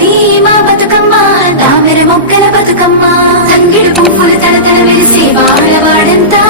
అది మా బతుకమ్మ తామర మొక్కల బతుకమ్మ తంగిడు పువ్వులు తలతల వెలిసే వాడవాడంతా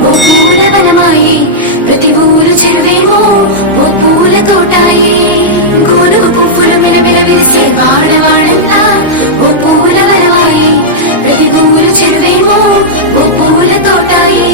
ఓ పూల వనమాయే ప్రతి ఊరు చెరువేమో ఓ పూల తోటాయే గోరువు పువ్వులు మెలమెల వెలిసే వాడవాడంతా ఓ పూల వనమాయే ప్రతి ఊరు చెరువేమో ఓ పూల తోటాయే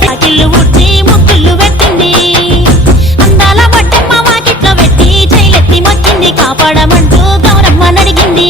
సాకిళ్ళు ఉడ్చి ముగ్గుళ్ళు పెట్టింది అందాల బట్టమ్మ వాకిట్లో పెట్టి చైలెత్తి మొక్కింది కాపాడమంటూ గౌరమ్మ నడిగింది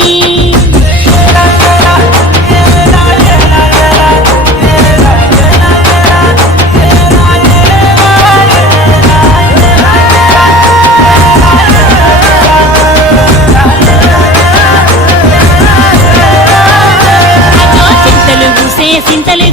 చింతలు పూసే చింతలు